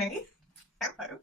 me. Hello.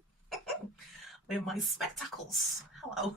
With my spectacles. Hello.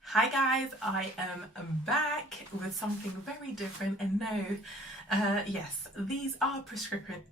Hi guys, I am back with something very different, and no, yes, these are prescription.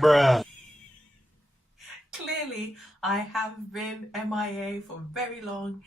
Bruh. Clearly, I have been MIA for very long,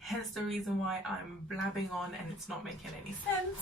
hence the reason why I'm blabbing on and it's not making any sense.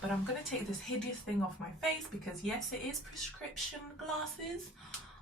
But I'm gonna take this hideous thing off my face because yes, it is prescription glasses,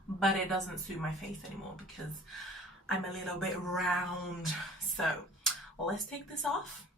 but it doesn't suit my face anymore because I'm a little bit round. So let's take this off.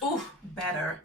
Oh, better.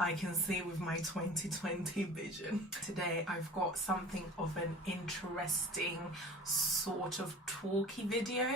I can see with my 2020 vision. Today I've got something of an interesting sort of talky video.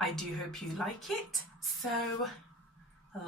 I do hope you like it. So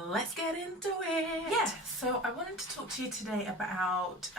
let's get into it. Yeah, so I wanted to talk to you today about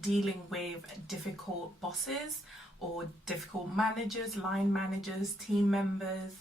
dealing with difficult bosses or difficult managers, line managers, team members,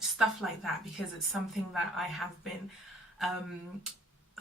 stuff like that, because it's something that I have been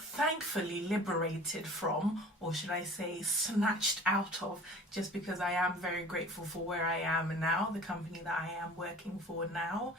thankfully liberated from, or should I say snatched out of, just because I am very grateful for where I am now, the company that I am working for now.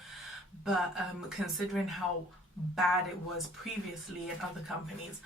But considering how bad it was previously in other companies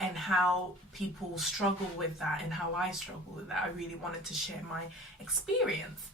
and how people struggle with that and how I struggle with that, I really wanted to share my experience.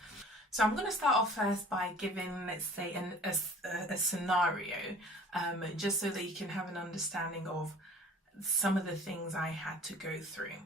So I'm going to start off first by giving, let's say, a scenario, just so that you can have an understanding of some of the things I had to go through.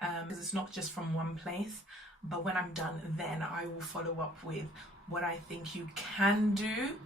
Because it's not just from one place, but when I'm done, then I will follow up with what I think you can do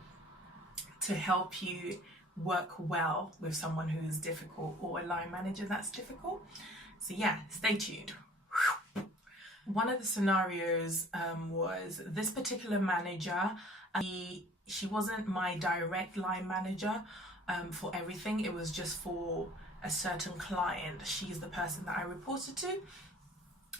to help you work well with someone who is difficult or a line manager that's difficult. So yeah, stay tuned. One of the scenarios was this particular manager. She wasn't my direct line manager for everything. It was just for a certain client. She's the person that I reported to,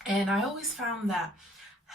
and I always found that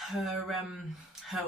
her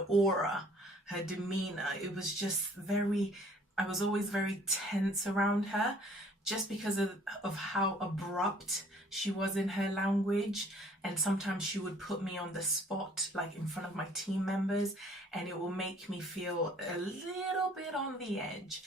aura, her demeanor, it was just very, I was always very tense around her, just because of how abrupt she was in her language. And sometimes she would put me on the spot, like in front of my team members, and it will make me feel a little bit on the edge.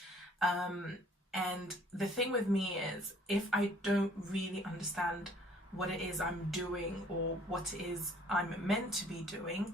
And the thing with me is, if I don't really understand what it is I'm doing or what it is I'm meant to be doing,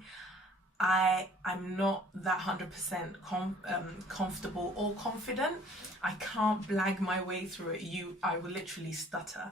I'm not that 100% comfortable or confident. I can't blag my way through it. I will literally stutter.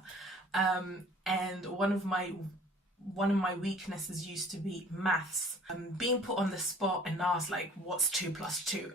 And one of my weaknesses used to be maths. Being put on the spot and asked, like, what's 2 plus 2?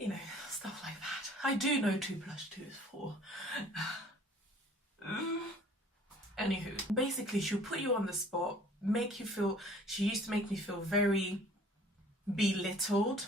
You know, stuff like that. I do know 2 plus 2 is 4. Anywho, basically she'll put you on the spot, make you feel, she used to make me feel very belittled,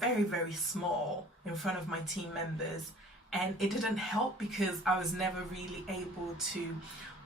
very, very small in front of my team members. And it didn't help because I was never really able to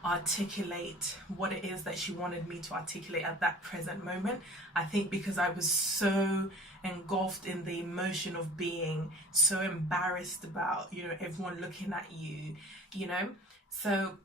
articulate what it is that she wanted me to articulate at that present moment. I think because I was so engulfed in the emotion of being so embarrassed about, you know, everyone looking at you, you know. So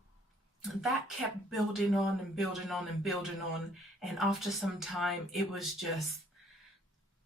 that kept building on and building on and building on, and after some time it was just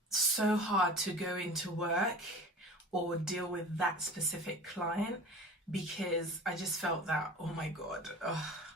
so hard to go into work or deal with that specific client, because I just felt that, oh my god,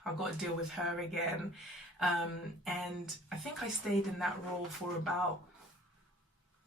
I've got to deal with her again. And I think I stayed in that role for about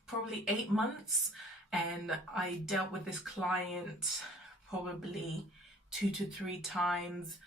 probably 8 months, and I dealt with this client probably 2 to 3 times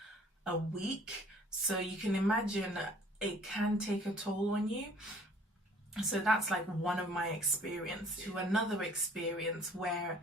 a week. So you can imagine it can take a toll on you. So that's like one of my experiences. To another experience where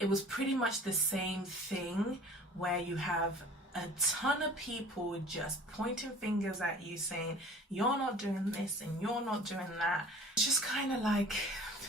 it was pretty much the same thing, where you have a ton of people just pointing fingers at you saying you're not doing this and you're not doing that. It's just kind of like,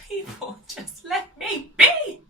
people, just let me be.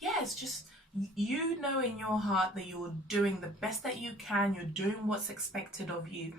Yeah, it's just, you know in your heart that you're doing the best that you can, you're doing what's expected of you,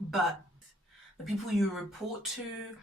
but the people you report to,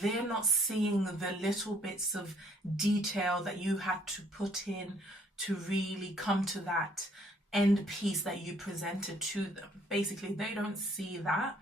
they're not seeing the little bits of detail that you had to put in to really come to that end piece that you presented to them. Basically, they don't see that.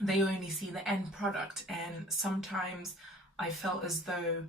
They only see the end product. And sometimes I felt as though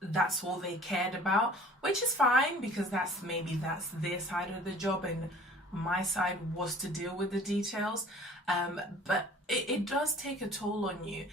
that's all they cared about, which is fine, because that's their side of the job, and my side was to deal with the details. But it does take a toll on you.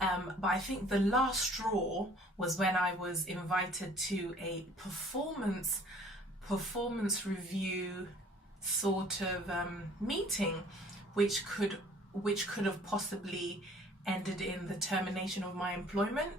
But I think the last straw was when I was invited to a performance review sort of meeting, which could have possibly ended in the termination of my employment.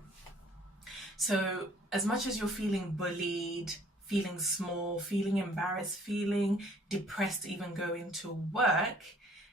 So as much as you're feeling bullied, feeling small, feeling embarrassed, feeling depressed, even going to work,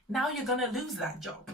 now you're gonna lose that job.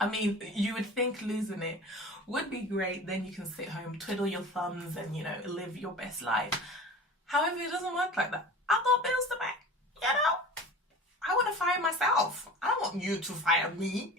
I mean, you would think losing it would be great, then you can sit home, twiddle your thumbs, and live your best life. However, it doesn't work like that. I've got bills to pay, I want to fire myself. I don't want you to fire me.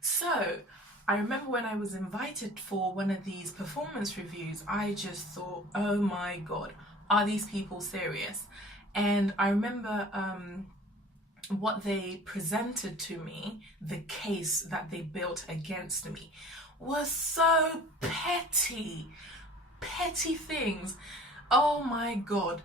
So I remember when I was invited for one of these performance reviews, I just thought, oh my God, are these people serious? And I remember what they presented to me, the case that they built against me, was so petty things. Oh my God.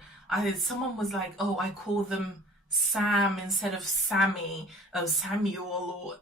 Someone was like, oh, I call them Sam instead of Sammy, or Samuel, or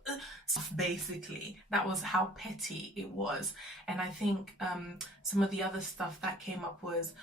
basically that was how petty it was. And I think some of the other stuff that came up was,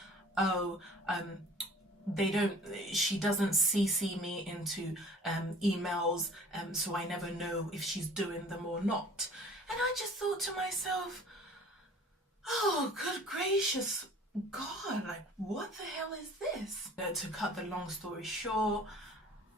she doesn't CC me into emails, so I never know if she's doing them or not. And I just thought to myself, oh, good gracious God, like, what the hell is this? To cut the long story short,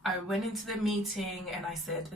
I went into the meeting and I said,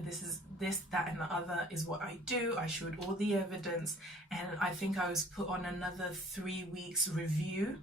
this, that, and the other is what I do. I showed all the evidence, and I think I was put on another 3 weeks review.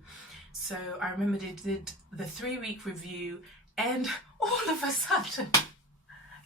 So I remember they did the 3-week review, and all of a sudden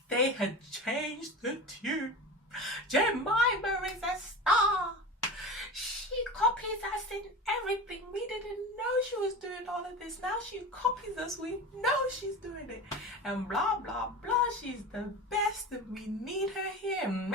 they had changed the tune. Jemima is a star. She copies us in everything. We didn't know she was doing all of this. Now she copies us. We know she's doing it. And blah, blah, blah. She's the best and we need her here.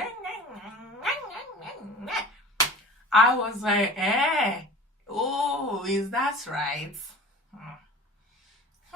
I was like, oh, is that right?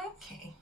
Okay.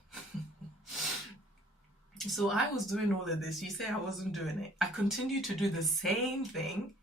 So I was doing all of this. You say I wasn't doing it. I continued to do the same thing.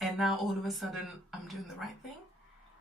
And now all of a sudden, I'm doing the right thing.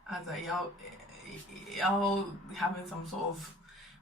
I was like, y'all having some sort of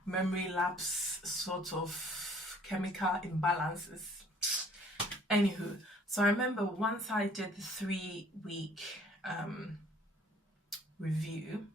memory lapse, sort of chemical imbalances. Anywho, so I remember once I did the 3-week review,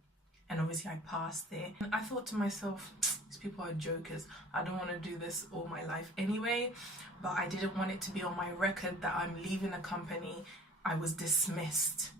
and obviously I passed it, and I thought to myself, these people are jokers. I don't want to do this all my life anyway, but I didn't want it to be on my record that I'm leaving a company. I was dismissed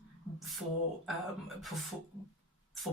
for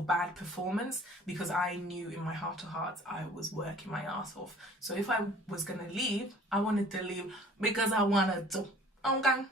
bad performance, because I knew in my heart of hearts I was working my ass off. So if I was going to leave, I wanted to leave because I wanted to. Okay.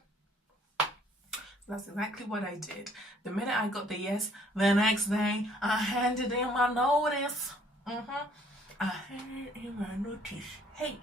That's exactly what I did. The minute I got the yes, the next day I handed in my notice. I handed in my notice. Hey,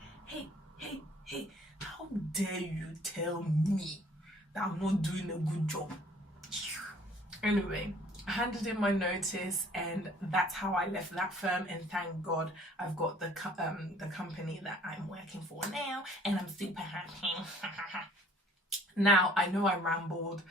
how dare you tell me that I'm not doing a good job? Anyway, I handed in my notice, and that's how I left that firm. And thank God I've got the company that I'm working for now, and I'm super happy. Now, I know I rambled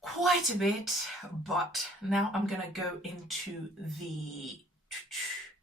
quite a bit, but now I'm gonna go into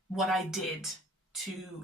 what I did to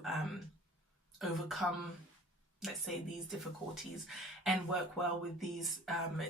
overcome, let's say, these difficulties and work well with these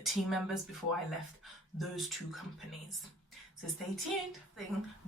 team members before I left those 2 companies. So stay tuned.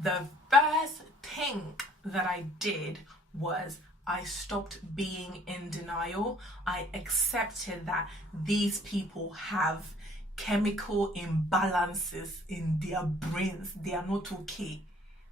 The first thing that I did was I stopped being in denial. I accepted that these people have chemical imbalances in their brains. They are not okay.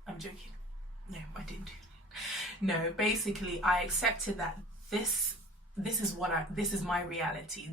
I'm joking. No, I didn't do that. No, basically I accepted that this is my reality.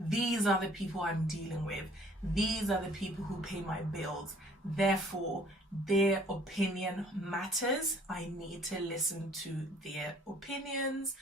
These are the people I'm dealing with. These are the people who pay my bills. Therefore, their opinion matters. I need to listen to their opinions,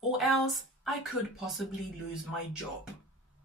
or else I could possibly lose my job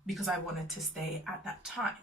because I wanted to stay at that time.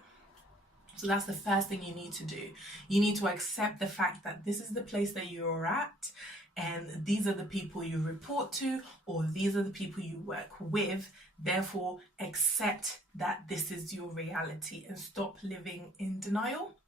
So that's the first thing you need to do. You need to accept the fact that this is the place that you're at, and these are the people you report to, or these are the people you work with. Therefore, accept that this is your reality and stop living in denial.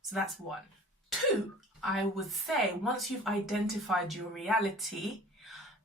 So that's one. Two, I would say once you've identified your reality,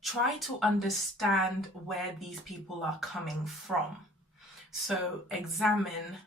try to understand where these people are coming from. So examine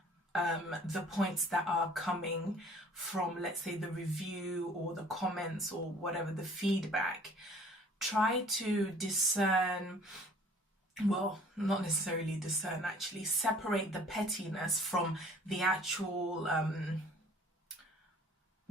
the points that are coming from, let's say, the review or the comments or whatever, the feedback. Try to discern, well, not necessarily discern, actually separate the pettiness from the actual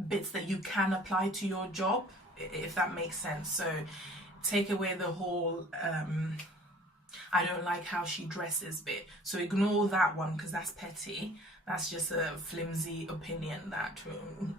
bits that you can apply to your job, if that makes sense. So take away the whole I don't like how she dresses bit. So ignore that one because that's petty. That's just a flimsy opinion that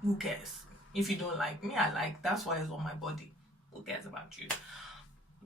who cares? If you don't like me, that's why it's on my body. Who cares about you?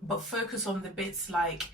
But focus on the bits like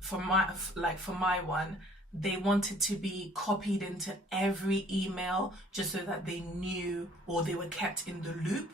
for my one, they wanted to be copied into every email just so that they knew, or they were kept in the loop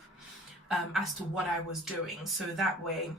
as to what I was doing. So that way,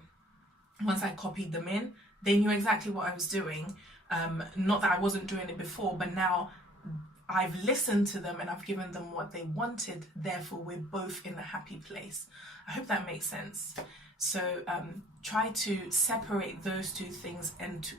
once I copied them in, they knew exactly what I was doing. Not that I wasn't doing it before, but now I've listened to them and I've given them what they wanted. Therefore, we're both in a happy place. I hope that makes sense. So try to separate those two things and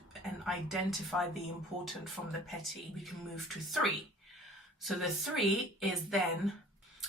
identify the important from the petty. We can move to 3. So the 3 is then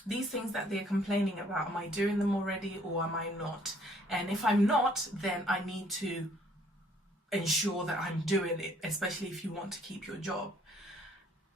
these things that they're complaining about. Am I doing them already or am I not? And if I'm not, then I need to ensure that I'm doing it, especially if you want to keep your job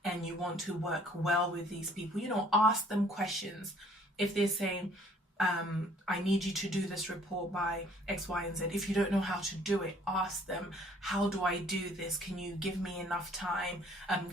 and you want to work well with these people. Ask them questions. If they're saying, I need you to do this report by X, Y, and Z. If you don't know how to do it, ask them, how do I do this? Can you give me enough time?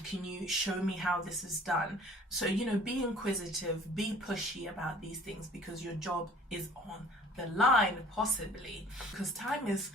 Can you show me how this is done? So, be inquisitive, be pushy about these things because your job is on the line, possibly, because time is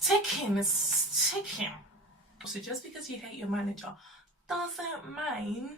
ticking, it's ticking. So just because you hate your manager doesn't mean,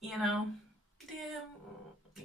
you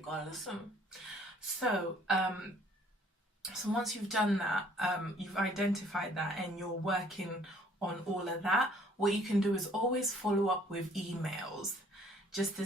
gotta listen. So once you've done that, you've identified that and you're working on all of that, what you can do is always follow up with emails just to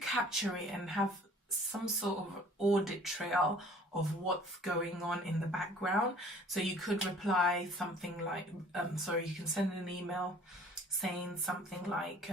capture it and have some sort of audit trail of what's going on in the background. So you could reply something like, you can send an email saying something like,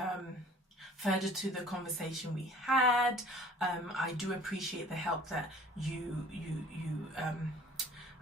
further to the conversation we had, I do appreciate the help that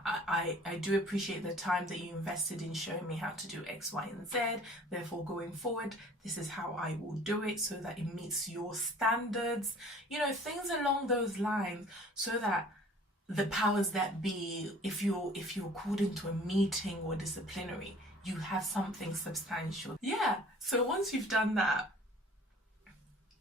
I do appreciate the time that you invested in showing me how to do X, Y, and Z. Therefore, going forward, this is how I will do it so that it meets your standards. Things along those lines, so that the powers that be, if you're called into a meeting or disciplinary, you have something substantial. Yeah. So once you've done that,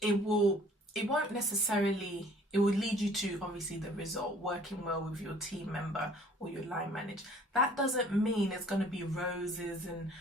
it will lead you to obviously the result, working well with your team member or your line manager. That doesn't mean it's going to be roses and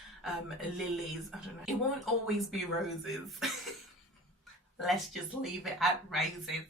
lilies. I don't know. It won't always be roses. Let's just leave it at roses.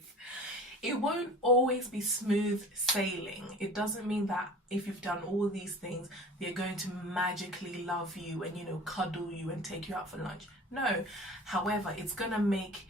It won't always be smooth sailing. It doesn't mean that if you've done all these things, they're going to magically love you and, cuddle you and take you out for lunch. No. However, it's going to make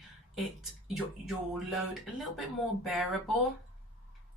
your load a little bit more bearable.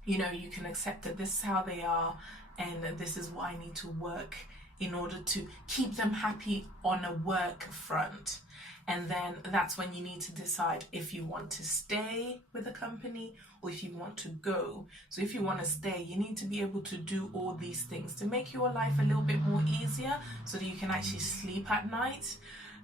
You can accept that this is how they are and this is what I need to work in order to keep them happy on a work front. And then that's when you need to decide if you want to stay with a company or if you want to go. So if you want to stay, you need to be able to do all these things to make your life a little bit more easier so that you can actually sleep at night.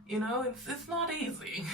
It's not easy.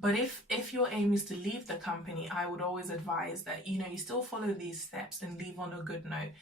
But if your aim is to leave the company, I would always advise that, you still follow these steps and leave on a good note.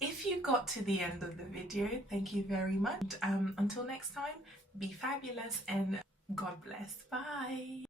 If you got to the end of the video, thank you very much. Until next time, be fabulous and God bless. Bye.